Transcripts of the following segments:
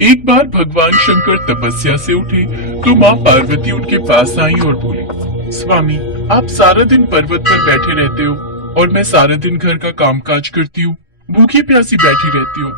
एक बार भगवान शंकर तपस्या से उठे तो माँ पार्वती उनके पास आई और बोली, स्वामी, आप सारा दिन पर्वत पर बैठे रहते हो और मैं सारा दिन घर का कामकाज करती हूँ, भूखी प्यासी बैठी रहती हूँ।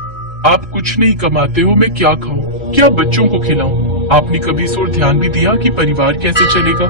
आप कुछ नहीं कमाते हो, मैं क्या खाऊं, क्या बच्चों को खिलाऊं? आपने कभी इस ओर ध्यान भी दिया कि परिवार कैसे चलेगा?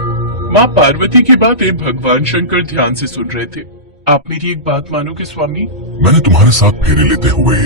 माँ पार्वती की बातें भगवान शंकर ध्यान से सुन रहे थे। आप मेरी एक बात मानोगे स्वामी? मैंने तुम्हारे साथ फेरे लेते हुए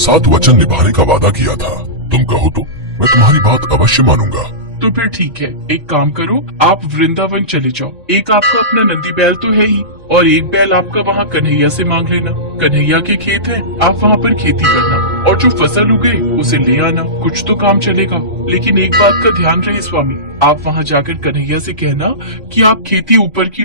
7 वचन निभाने का वादा किया था। तुम कहो तो मैं तुम्हारी बात अवश्य मानूंगा। तो फिर ठीक है, एक काम करो, आप वृंदावन चले जाओ। एक आपका अपना नंदी बैल तो है ही, और एक बैल आपका वहाँ कन्हैया से मांग लेना। कन्हैया के खेत हैं, आप वहाँ पर खेती करना और जो फसल उगे उसे ले आना, कुछ तो काम चलेगा। लेकिन एक बात का ध्यान रहे स्वामी, आप वहाँ जाकर कन्हैया से कहना कि आप खेती ऊपर की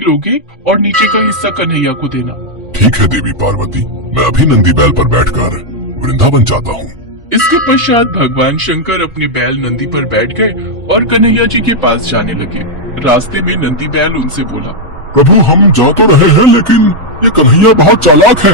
लोगे और नीचे का हिस्सा कन्हैया को देना। ठीक है देवी पार्वती, मैं अभी नंदी बैल पर बैठकर वृंदावन जाता हूँ। इसके पश्चात भगवान शंकर अपने बैल नंदी पर बैठ गए और कन्हैया जी के पास जाने लगे। रास्ते में नंदी बैल उनसे बोला, प्रभु, हम जा तो रहे हैं लेकिन ये कन्हैया बहुत चालाक है,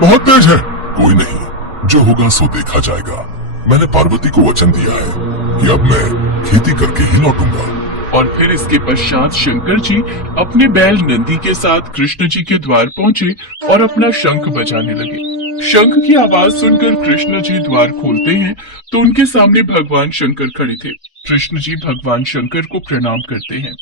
बहुत तेज है। कोई नहीं, जो होगा सो देखा जाएगा। मैंने पार्वती को वचन दिया है कि अब मैं खेती करके ही लौटूंगा। और फिर इसके पश्चात शंकर जी अपने बैल नंदी के साथ कृष्ण जी के द्वार पहुँचे और अपना शंख बजाने लगे। शंख की आवाज सुनकर कृष्ण जी द्वार खोलते हैं तो उनके सामने भगवान शंकर खड़े थे। कृष्ण जी भगवान शंकर को प्रणाम करते हैं।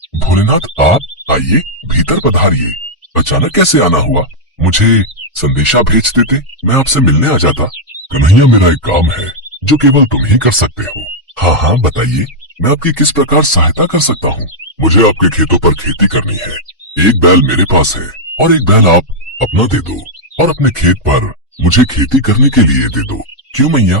भोलेनाथ, आप आइए, भीतर पधारिए। अचानक कैसे आना हुआ? मुझे संदेशा भेज देते, मैं आपसे मिलने आ जाता। कन्हैया, मेरा एक काम है जो केवल तुम ही कर सकते हो। हाँ हाँ, बताइए, मैं आपकी किस प्रकार सहायता कर सकता हूँ? मुझे आपके खेतों पर खेती करनी है। एक बैल मेरे पास है और एक बैल आप अपना दे दो और अपने खेत पर मुझे खेती करने के लिए दे दो। क्यों मैया,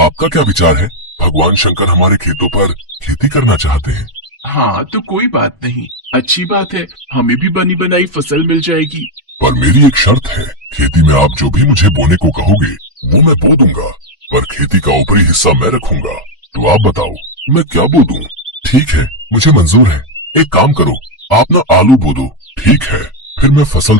आपका क्या विचार है? भगवान शंकर हमारे खेतों पर खेती करना चाहते हैं। हाँ तो कोई बात नहीं, अच्छी बात है, हमें भी बनी बनाई फसल मिल जाएगी। पर मेरी एक शर्त है, खेती में आप जो भी मुझे बोने को कहोगे वो मैं बो दूंगा, पर खेती का ऊपरी हिस्सा मैं रखूंगा। तो आप बताओ मैं क्या बो दूं? ठीक है, मुझे मंजूर है। एक काम करो, आप ना आलू बो दो। ठीक है, फिर मैं फसल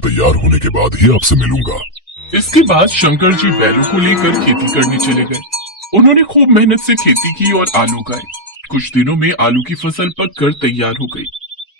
तैयार होने के बाद ही आपसे मिलूंगा। इसके बाद शंकर जी बैलों को लेकर खेती करने चले गए। उन्होंने खूब मेहनत से खेती की और आलू उगाए। कुछ दिनों में आलू की फसल पककर तैयार हो गई।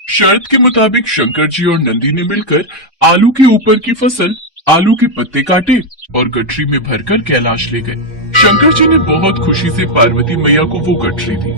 शर्त के मुताबिक शंकर जी और नंदी ने मिलकर आलू के ऊपर की फसल, आलू के पत्ते काटे और गठरी में भरकर कैलाश ले गए। शंकर जी ने बहुत खुशी से पार्वती मैया को वो गठरी दी।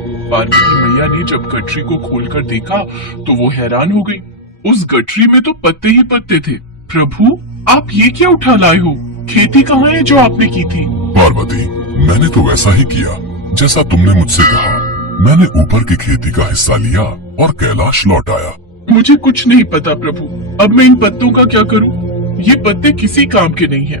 पार्वती मैया ने जब गठरी को खोलकर देखा तो वो हैरान हो गई। उस गठरी में तो पत्ते ही पत्ते थे। प्रभु, आप ये क्या उठा लाए हो? खेती कहाँ है जो आपने की थी? पार्वती, मैंने तो वैसा ही किया जैसा तुमने मुझसे कहा। मैंने ऊपर की खेती का हिस्सा लिया और कैलाश लौट आया। मुझे कुछ नहीं पता प्रभु, अब मैं इन पत्तों का क्या करूं? ये पत्ते किसी काम के नहीं हैं।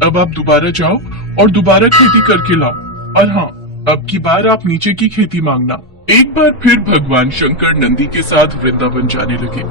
अब आप दोबारा जाओ और दोबारा खेती करके लाओ। और हाँ, अब की बार आप नीचे की खेती मांगना। एक बार फिर भगवान शंकर नंदी के साथ वृंदावन जाने लगे।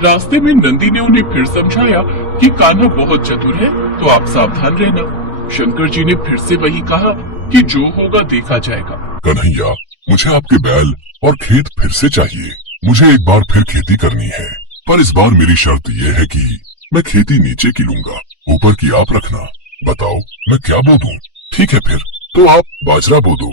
रास्ते में नंदी ने उन्हें फिर समझाया कि कान्हा बहुत चतुर है, तो आप सावधान रहना। शंकर जी ने फिर से वही कहा कि जो होगा देखा जाएगा। कन्हैया, मुझे आपके बैल और खेत फिर से चाहिए। मुझे एक बार फिर खेती करनी है, पर इस बार मेरी शर्त ये है कि मैं खेती नीचे की लूंगा, ऊपर की आप रखना। बताओ मैं क्या बो दूं? ठीक है, फिर तो आप बाजरा बो दो।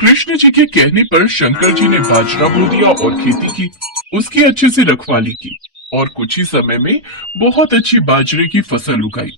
कृष्ण जी के कहने पर शंकर जी ने बाजरा बो दिया और खेती की। उसकी अच्छे से रखवाली की और कुछ ही समय में बहुत अच्छी बाजरे की फसल उगाई।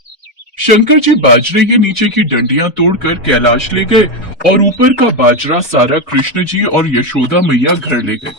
शंकर जी बाजरे के नीचे की डंडियां तोड़कर कैलाश ले गए और ऊपर का बाजरा सारा कृष्ण जी और यशोदा मैया घर ले गए।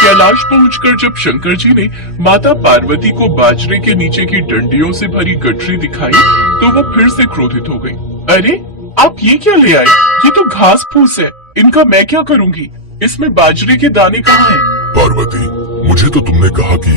कैलाश पहुंचकर जब शंकर जी ने माता पार्वती को बाजरे के नीचे की डंडियों से भरी गठरी दिखाई तो वो फिर से क्रोधित हो गई। अरे, आप ये क्या ले आए? ये तो घास फूस है, इनका मैं क्या करूंगी? इसमें बाजरे के दाने कहाँ हैं? पार्वती, मुझे तो तुमने कहा कि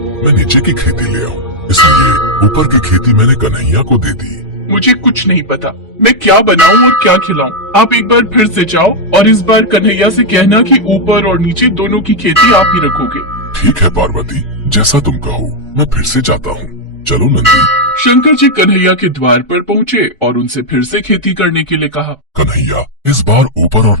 मैं नीचे की खेती ले आऊं, इसलिए ऊपर की खेती मैंने कन्हैया को दे दी। मुझे कुछ नहीं पता, मैं क्या बनाऊं और क्या खिलाऊं। आप एक बार फिर से जाओ और इस बार कन्हैया से कहना कि ऊपर और नीचे दोनों की खेती आप ही रखोगे। ठीक है पार्वती, जैसा तुम कहो, मैं फिर से जाता हूँ। चलो नंदी। शंकर जी कन्हैया के द्वार पर पहुँचे और उनसे फिर से खेती करने के लिए कहा। कन्हैया, इस बार ऊपर और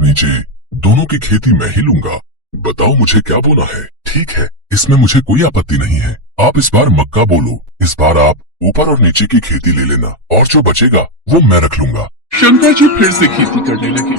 नीचे दोनों की खेती मैं ही लूंगा। बताओ मुझे क्या बोना है? ठीक है, इसमें मुझे कोई आपत्ति नहीं है। आप इस बार मक्का बोलो। इस बार आप ऊपर और नीचे की खेती ले लेना और जो बचेगा वो मैं रख लूंगा। शंकर जी फिर से खेती करने लगे।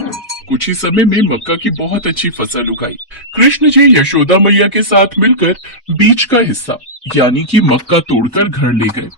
कुछ ही समय में मक्का की बहुत अच्छी फसल उगाई। कृष्ण जी यशोदा मैया के साथ मिलकर बीच का हिस्सा यानी कि मक्का तोड़कर घर ले गए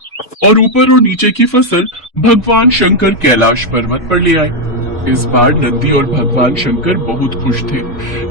और ऊपर और नीचे की फसल भगवान शंकर कैलाश पर्वत पर ले आए। इस बार नंदी और भगवान शंकर बहुत खुश थे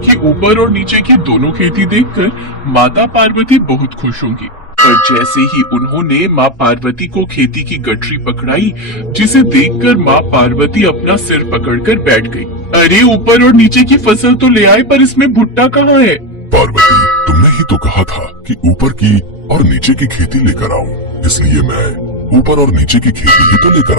कि ऊपर और नीचे की दोनों खेती देखकर माता पार्वती बहुत खुश होंगी। पर जैसे ही उन्होंने माँ पार्वती को खेती की गठरी पकड़ाई, जिसे देखकर माँ पार्वती अपना सिर पकड़कर बैठ गई। अरे ऊपर और नीचे की फसल तो ले आए, पर इसमें भुट्टा कहाँ है? पार्वती, तुमने ही तो कहा था कि ऊपर की और नीचे की खेती लेकर आऊं, इसलिए मैं ऊपर और नीचे की खेती ही तो लेकर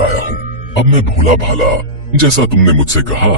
आया हूँ। अब मैं भोला भाला जैसा तुमने मुझसे कहा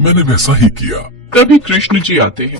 मैंने वैसा ही किया। तभी कृष्ण जी आते हैं।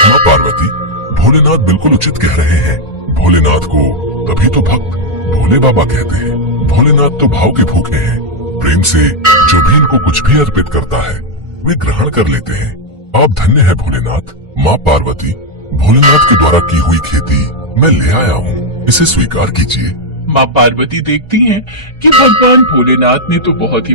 माँ पार्वती, भोलेनाथ बिल्कुल उचित कह रहे हैं। भोलेनाथ को तभी तो भक्त भोले बाबा कहते हैं। भोलेनाथ तो भाव के भूखे हैं। प्रेम से जो भी इनको कुछ भी अर्पित करता है वे ग्रहण कर लेते हैं। आप धन्य है भोलेनाथ। माँ पार्वती, भोलेनाथ के द्वारा की हुई खेती मैं ले आया हूँ, इसे स्वीकार कीजिए। माँ पार्वती देखती हैं कि भगवान भोलेनाथ ने तो बहुत ही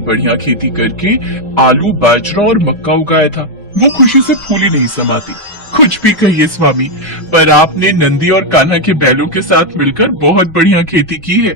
बढ़िया खेती करके आलू, बाजरा और मक्का उगाया था। वो खुशी से फूली नहीं समाती। कुछ भी कहिए स्वामी, पर आपने नंदी और कान्हा के बैलों के साथ मिलकर बहुत बढ़िया खेती की है।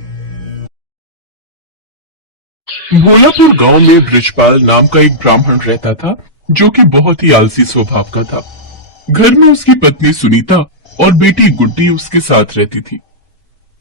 भोलापुर गांव में ब्रिजपाल नाम का एक ब्राह्मण रहता था, जो कि बहुत ही आलसी स्वभाव का था। घर में उसकी पत्नी सुनीता और बेटी गुड्डी उसके साथ रहती थी।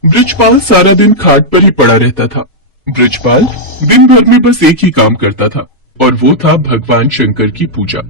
ब्रिजपाल सारा दिन खाट पर ही पड़ा रहता था। ब्रिजपाल दिन भर में बस एक ही काम करता था और वो था भगवान शंकर की पूजा।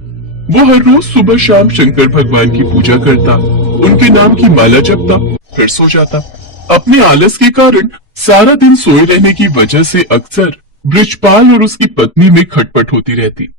वो हर रोज सुबह शाम शंकर भगवान की पूजा करता, उनके नाम की माला जपता, फिर सो जाता। अपने आलस के कारण सारा दिन सोए रहने की वजह से अक्सर ब्रिजपाल और उसकी पत्नी में खटपट होती रहती।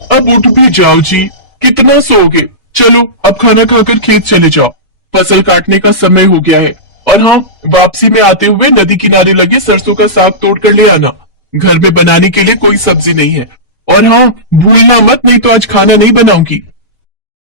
अब उठ भी जाओ जी, कितना सोओगे? चलो अब खाना खाकर खेत चले जाओ, फसल काटने का समय हो गया है। और हाँ, वापसी में आते हुए नदी किनारे लगे सरसों का साग तोड़ कर ले आना। घर में बनाने के लिए कोई सब्जी नहीं है। और हाँ, भूलना मत, नहीं तो आज खाना नहीं बनाऊंगी।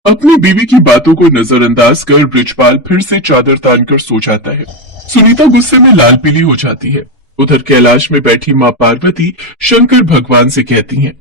अपनी बीवी की बातों को नजरअंदाज कर ब्रिजपाल फिर से चादर तानकर सो जाता है। सुनीता गुस्से में लाल पीली हो जाती है। उधर कैलाश में बैठी माँ पार्वती शंकर भगवान से कहती हैं,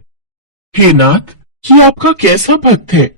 हे नाथ, ये आपका कैसा भक्त है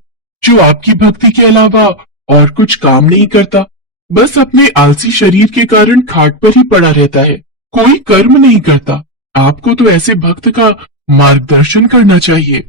जो आपकी भक्ति के अलावा और कुछ काम नहीं करता, बस अपने आलसी शरीर के कारण खाट पर ही पड़ा रहता है, कोई कर्म नहीं करता। आपको तो ऐसे भक्त का मार्गदर्शन करना चाहिए।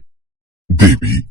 देवी,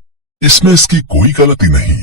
इसमें इसकी कोई गलती नहीं।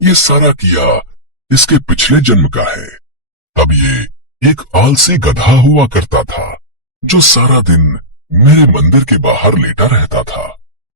ये सारा किया इसके पिछले जन्म का है। तब ये एक आलसी गधा हुआ करता था जो सारा दिन मेरे मंदिर के बाहर लेटा रहता था।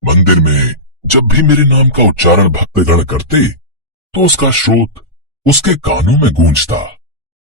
मंदिर में जब भी मेरे नाम का उच्चारण भक्तगण करते तो उसका स्रोत उसके कानों में गूंजता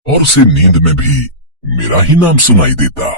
और उसे नींद में भी मेरा ही नाम सुनाई देता।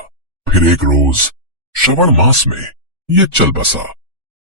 फिर एक रोज श्रवण मास में ये चल बसा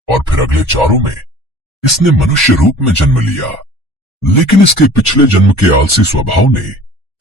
और फिर अगले चारों में इसने मनुष्य रूप में जन्म लिया। लेकिन इसके पिछले जन्म के आलसी स्वभाव ने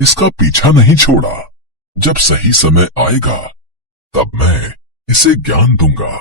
इसका पीछा नहीं छोड़ा। जब सही समय आएगा तब मैं इसे ज्ञान दूंगा।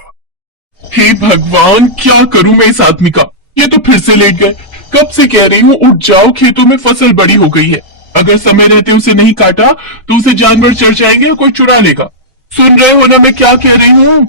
हे भगवान, क्या करूं मैं इस आदमी का? ये तो फिर से लेट गए। कब से कह रही हूँ उठ जाओ, खेतों में फसल बड़ी हो गई है। अगर समय रहते उसे नहीं काटा तो उसे जानवर चढ़ जाएंगे और कोई चुरा लेगा। सुन रहे हो ना मैं क्या कह रही हूँ?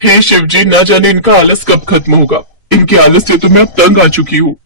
हे शिव जी, ना जाने इनका आलस कब खत्म होगा। इनके आलस से तो मैं अब तंग आ चुकी हूँ।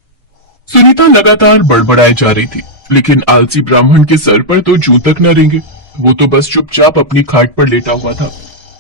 सुनीता लगातार बड़बड़ाए जा रही थी, लेकिन आलसी ब्राह्मण के सर पर तो जूं तक न रेंगे। वो तो बस चुपचाप अपनी खाट पर लेटा हुआ था।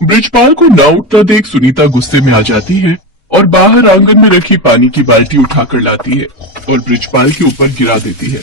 ब्रिजपाल को ना उठता देख सुनीता गुस्से में आ जाती है और बाहर आंगन में रखी पानी की बाल्टी उठाकर लाती है और ब्रिजपाल के ऊपर गिरा देती है।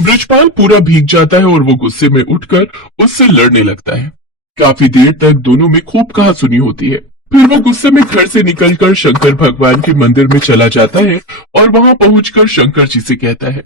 ब्रिजपाल पूरा भीग जाता है और वो गुस्से में उठकर उससे लड़ने लगता है। काफी देर तक दोनों में खूब कहासुनी होती है। फिर वो गुस्से में घर से निकलकर शंकर भगवान के मंदिर में चला जाता है और वहां पहुंचकर शंकर जी से कहता है,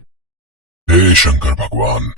हे शंकर भगवान,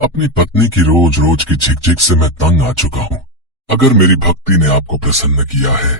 अपनी पत्नी की रोज रोज की झिकझिक से मैं तंग आ चुका हूँ। अगर मेरी भक्ति ने आपको प्रसन्न किया है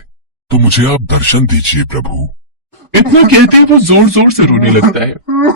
तो मुझे आप दर्शन दीजिए प्रभु। इतना कहते ही वो जोर जोर से रोने लगता है।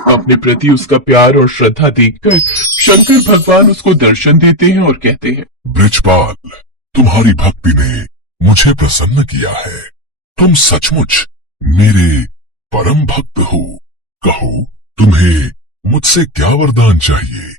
अपने प्रति उसका प्यार और श्रद्धा देखकर शंकर भगवान उसको दर्शन देते हैं और कहते हैं, ब्रिजपाल, तुम्हारी भक्ति ने मुझे प्रसन्न किया है। तुम सचमुच मेरे परम भक्त हो। कहो, तुम्हें मुझसे क्या वरदान चाहिए?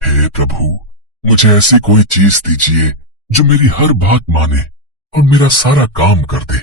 हे प्रभु, मुझे ऐसी कोई चीज दीजिए जो मेरी हर बात माने और मेरा सारा काम कर दे।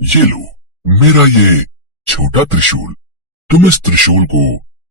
ये लो, मेरा ये छोटा त्रिशूल, तुम इस त्रिशूल को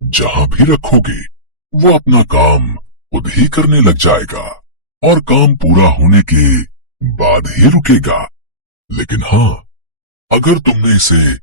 जहां भी रखोगे वो अपना काम खुद ही करने लग जाएगा और काम पूरा होने के बाद ही रुकेगा। लेकिन हाँ, अगर तुमने इसे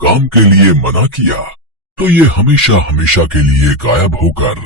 काम के लिए मना किया तो ये हमेशा हमेशा के लिए गायब होकर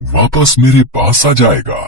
वापस मेरे पास आ जाएगा।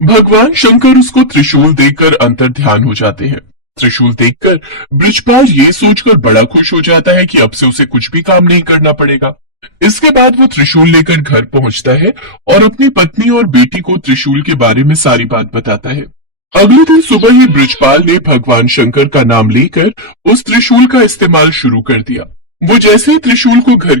भगवान शंकर उसको त्रिशूल देखकर अंतर ध्यान हो जाते हैं। त्रिशूल देखकर बृजपाल ये सोचकर बड़ा खुश हो जाता है कि अब से उसे कुछ भी काम नहीं करना पड़ेगा। इसके बाद वो त्रिशूल लेकर घर पहुंचता है और अपनी पत्नी और बेटी को त्रिशूल के बारे में सारी बात बताता है। अगले दिन सुबह ही बृजपाल ने भगवान शंकर का नाम लेकर उस त्रिशूल का इस्तेमाल शुरू कर दिया। वो जैसे ही त्रिशूल को घर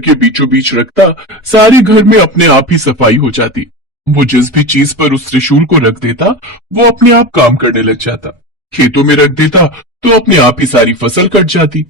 के बीचों बीच रखता, सारे घर में अपने आप ही सफाई हो जाती। वो जिस भी चीज पर उस त्रिशूल को रख देता वो अपने आप काम करने लग जाता। खेतों में रख देता तो अपने आप ही सारी फसल कट जाती।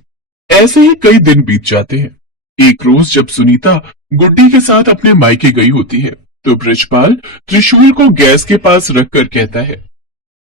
ऐसे ही कई दिन बीत जाते हैं। एक रोज जब सुनीता गुड्डी के साथ अपने मायके गई होती है तो बृजपाल त्रिशूल को गैस के पास रखकर कहता है,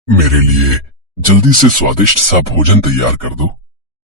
मेरे लिए जल्दी से स्वादिष्ट सा भोजन तैयार कर दो।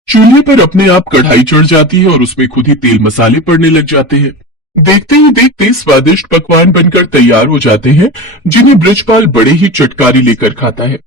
चूल्हे पर अपने आप कढ़ाई चढ़ जाती है और उसमें खुद ही तेल मसाले पड़ने लग जाते हैं। देखते ही देखते स्वादिष्ट पकवान बनकर तैयार हो जाते हैं, जिन्हें बृजपाल बड़े ही चटकारी लेकर खाता है।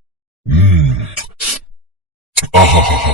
आहा,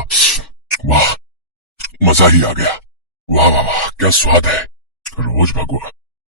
वाह, मजा ही आ गया। वाह वाह वाह, क्या स्वाद है।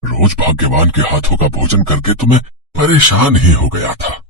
रोज भाग्यवान के हाथों का भोजन करके तो मैं परेशान ही हो गया था।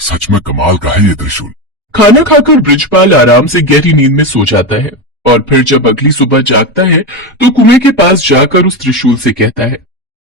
सच में कमाल का है ये त्रिशूल। खाना खाकर बृजपाल आराम से गहरी नींद में सो जाता है और फिर जब अगली सुबह जागता है तो कुएं के पास जाकर उस त्रिशूल से कहता है,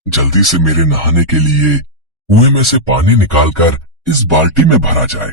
जल्दी से मेरे नहाने के लिए कुएं में से पानी निकालकर इस बाल्टी में भरा जाए।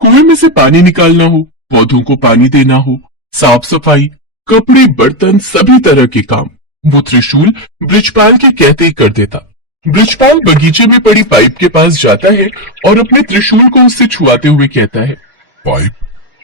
कुएं में से पानी निकालना हो, पौधों को पानी देना हो, साफ सफाई, कपड़े, बर्तन, सभी तरह के काम वो त्रिशूल बृजपाल के कहते ही कर देता। बृजपाल बगीचे में पड़ी पाइप के पास जाता है और अपने त्रिशूल को उससे छुआते हुए कहता है, पाइप,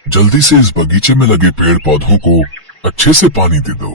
जल्दी से इस बगीचे में लगे पेड़ पौधों को अच्छे से पानी दे दो।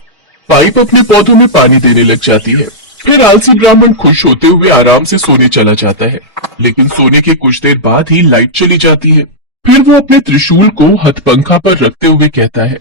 पाइप अपने पौधों में पानी देने लग जाती है। फिर आलसी ब्राह्मण खुश होते हुए आराम से सोने चला जाता है, लेकिन सोने के कुछ देर बाद ही लाइट चली जाती है। फिर वो अपने त्रिशूल को हथपंखा पर रखते हुए कहता है,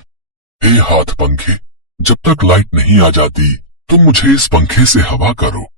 हे हाथ पंखे, जब तक लाइट नहीं आ जाती तुम मुझे इस पंखे से हवा करो।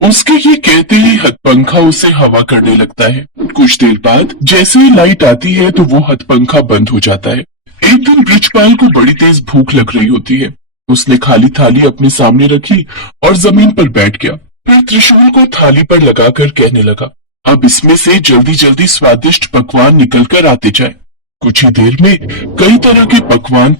उसके ये कहते ही हथपंखा उसे हवा करने लगता है। कुछ देर बाद जैसे ही लाइट आती है तो वो हथपंखा बंद हो जाता है। एक दिन बृजपाल को बड़ी तेज भूख लग रही होती है। उसने खाली थाली अपने सामने रखी और जमीन पर बैठ गया। फिर त्रिशूल को थाली पर लगाकर कहने लगा, अब इसमें से जल्दी जल्दी स्वादिष्ट पकवान निकल कर आते जाए। कुछ ही देर में कई तरह के पकवान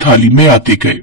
थाली में आते गए।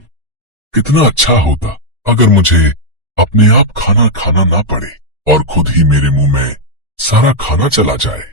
कितना अच्छा होता अगर मुझे अपने आप खाना खाना ना पड़े और खुद ही मेरे मुंह में सारा खाना चला जाए।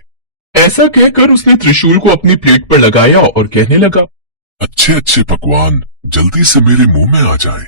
ऐसा कहकर उसने त्रिशूल को अपनी प्लेट पर लगाया और कहने लगा, अच्छे अच्छे पकवान जल्दी से मेरे मुंह में आ जाए।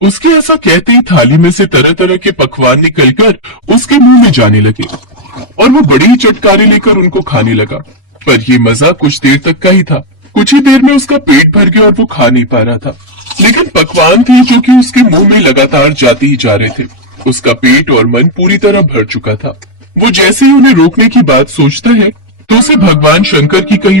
उसके ऐसा कहते ही थाली में से तरह तरह के पकवान निकलकर उसके मुंह में जाने लगे और वो बड़ी ही चटकारे लेकर उनको खाने लगा। पर ये मजा कुछ देर तक का ही था। कुछ ही देर में उसका पेट भर गया और वो खा नहीं पा रहा था। लेकिन पकवान थे जो कि उसके मुंह में लगातार जाते ही जा रहे थे। उसका पेट और मन पूरी तरह भर चुका था। वो जैसे ही उन्हें रोकने की बात सोचता है तो उसे भगवान शंकर की कही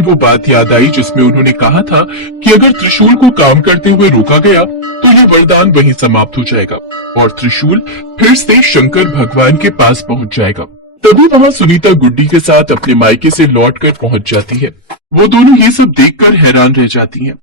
वो बात याद आई जिसमें उन्होंने कहा था कि अगर त्रिशूल को काम करते हुए रोका गया तो ये वरदान वहीं समाप्त हो जाएगा और त्रिशूल फिर से शंकर भगवान के पास पहुंच जाएगा। तभी वहां सुनीता गुड्डी के साथ अपने मायके से लौटकर पहुंच जाती है। वो दोनों ये सब देखकर हैरान रह जाती हैं।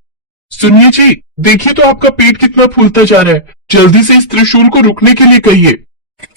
सुनिए जी, देखिए तो आपका पेट कितना फूलता जा रहा है। जल्दी से इस त्रिशूल को रुकने के लिए कहिए।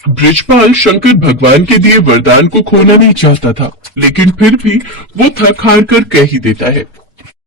बृजपाल शंकर भगवान के दिए वरदान को खोना नहीं चाहता था, लेकिन फिर भी वो थक हार कर कह ही देता है।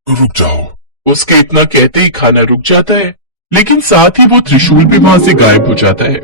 रुक जाओ। उसके इतना कहते ही खाना रुक जाता है, लेकिन साथ ही वो त्रिशूल भी वहां से गायब हो जाता है।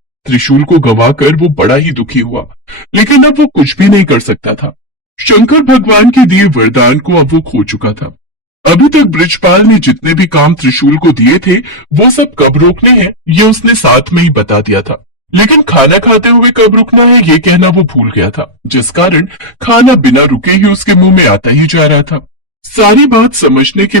त्रिशूल को गंवाकर वो बड़ा ही दुखी हुआ, लेकिन अब वो कुछ भी नहीं कर सकता था। शंकर भगवान के दिए वरदान को अब वो खो चुका था। अभी तक बृजपाल ने जितने भी काम त्रिशूल को दिए थे वो सब कब रोकने हैं ये उसने साथ में ही बता दिया था, लेकिन खाना खाते हुए कब रुकना है ये कहना वो भूल गया था, जिस कारण खाना बिना रुके ही उसके मुंह में आता ही जा रहा था। सारी बात समझने के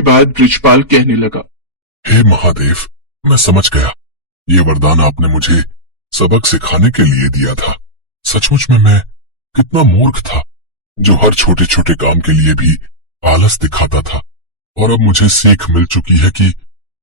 बाद बृजपाल कहने लगा, हे महादेव, मैं समझ गया। ये वरदान आपने मुझे सबक सिखाने के लिए दिया था। सचमुच में मैं कितना मूर्ख था जो हर छोटे छोटे काम के लिए भी आलस दिखाता था। और अब मुझे सीख मिल चुकी है कि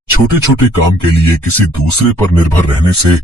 छोटे छोटे काम के लिए किसी दूसरे पर निर्भर रहने से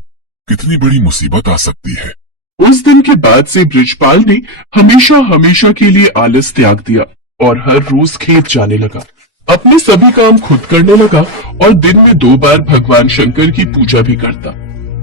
कितनी बड़ी मुसीबत आ सकती है। उस दिन के बाद से बृजपाल ने हमेशा हमेशा के लिए आलस त्याग दिया और हर रोज खेत जाने लगा। अपने सभी काम खुद करने लगा और दिन में 2 बार भगवान शंकर की पूजा भी करता।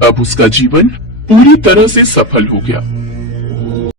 अब उसका जीवन पूरी तरह से सफल हो गया।